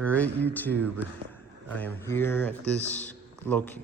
Alright, YouTube, I am here at this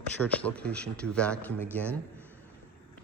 church location to vacuum again.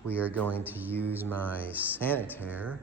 We are going to use my Sanitaire.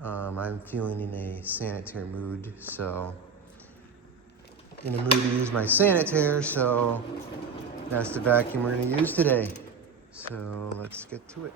I'm feeling in a Sanitaire mood, so in a mood to use my Sanitaire, so that's the vacuum we're going to use today. So let's get to it.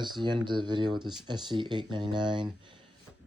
that's the end of the video with this SC899.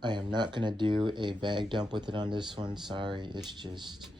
I am not going to do a bag dump with it on this one. Sorry, it's just...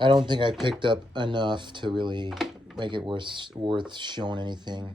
I don't think I picked up enough to really make it worth showing anything.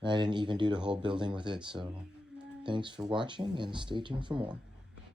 And I didn't even do the whole building with it, so thanks for watching and stay tuned for more.